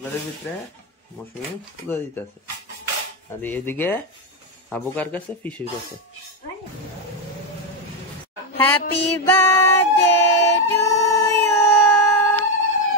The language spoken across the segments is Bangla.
ভিতরে মৌসুমী পূজা দিতেছে আর এদিকে আবুকার কাছে ফিশের কাছে। Happy birthday to you,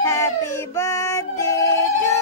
happy birthday to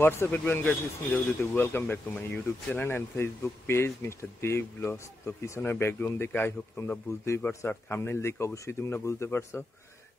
What's up everyone guys, it's me Dev. Welcome back to my YouTube channel and Facebook page Mr. Dev Vlogs. তো পিছনের ব্যাকগ্রাউন্ড দেখে আই হোপ তোমরা বুঝতেই পারছো আর থাম্বনেল দেখে অবশ্যই তোমরা বুঝতে পারছো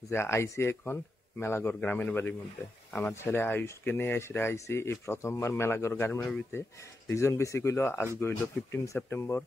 যে আইসি এখন মেলাগড় গ্রামের বাড়ির মধ্যে। আমার ছেলে আয়ুষকে নিয়ে এসে আইসি এই প্রথমবার মেলাগড় গ্রামের বাড়িতে। রিজন বেশি কইলো আজকে হইলো 15 সেপ্টেম্বর,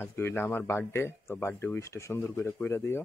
আজকে হইলো আমার বার্থডে। তো বার্থডে উইশটা সুন্দর করে কইরা দিও।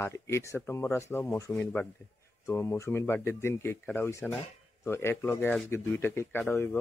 আর 8 সেপ্টেম্বর আসলো মৌসুমীর বার্থডে। তো মৌসুমীর বার্থডের দিন কেক কাটা হইছে না, তো এক লগে আজকে দুইটা কেক কাটা হইব।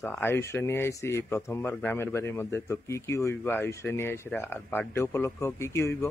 তো আয়ুষে নিয়ে আইসি এই প্রথমবার গ্রামের বাড়ির মধ্যে। তো কি কি হইব আয়ুষে নিয়ে আইসি আর বার্থডে উপলক্ষে কি কি হইব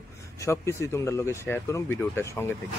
সবকিছুই তোমরা লোকে শেয়ার করুন ভিডিওটার সঙ্গে থেকে।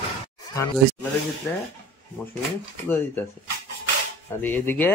ভিতরে মৌসুমী পূজা দিতেছে আর এদিকে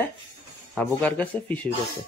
আবুকার কাছে ফিশের কাছে।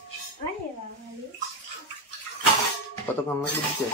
কতক্ষণ লাগবে দিতে?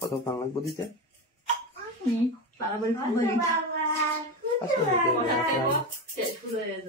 কতক্ষণ লাগবে দিতে?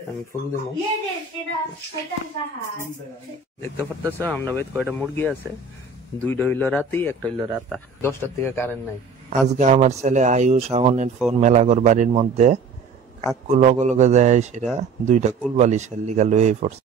আমি ফুল দেবো। দেখতে পারতেছ আমরা বাড়িতে কয়টা মুরগি আছে, দুইটা হইলো রাতি, একটা হইলো রাতা। 10টার থেকে কারেন্ট নাই। আজকে আমার ছেলে আয়ুষ আমনের ফোন মেলাগড় বাড়ির মধ্যে কাকু লগে লগে যায় সেটা দুইটা কুলবালিশের লিগা লয়ে পড়ছে।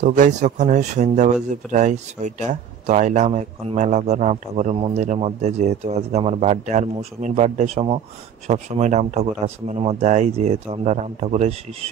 তো গাইস ওখানে সন্ধ্যা বাজে প্রায় 6টা। তো আইলাম এখন মেলাগড় রাম ঠাকুরের মন্দিরের মধ্যে, যেহেতু আজকে আমার বার্থডে আর মৌসুমীর বার্থডে সময় সবসময় রাম ঠাকুর আশ্রমের মধ্যে আই, যেহেতু আমরা রাম ঠাকুরের শিষ্য।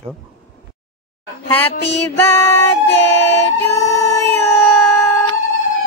Happy birthday to you,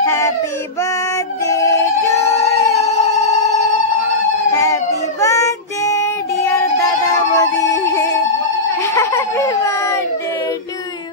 happy birthday to you, happy birthday dear দাদা বৌদি, হ্যাপি বার্থডে টু ইউ।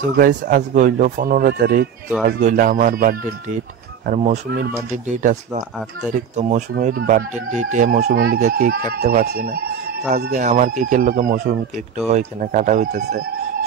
তো গাইস আজকে হইলো 15 তারিখ। তো আজকে হইলো আমার বার্থডে ডেট আর মৌসুমীর বার্থডে ডেট আসলো 8 তারিখ। তো মৌসুমীর বার্থডে ডেটে মৌসুমীর লিগে কেক কাটতে পারছি না, তো আজকে আমার কেকের লোকে মৌসুমী কেকটাও এখানে কাটা হইতেছে।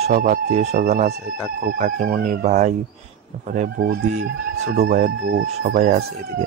সব আত্মীয় স্বজন আছে, কাকু কাকিমণি ভাই, তারপরে বৌদি, ছোট ভাইয়ের বউ সবাই আছে এদিকে।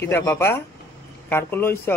কিতা বাবা কার করলো হইছ?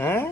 হ্যাঁ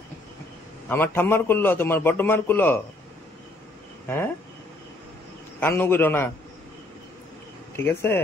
আমার ঠাম্মার করলো, তোমার বটমার করলো? হ্যাঁ কান্নু করো না, ঠিক আছে?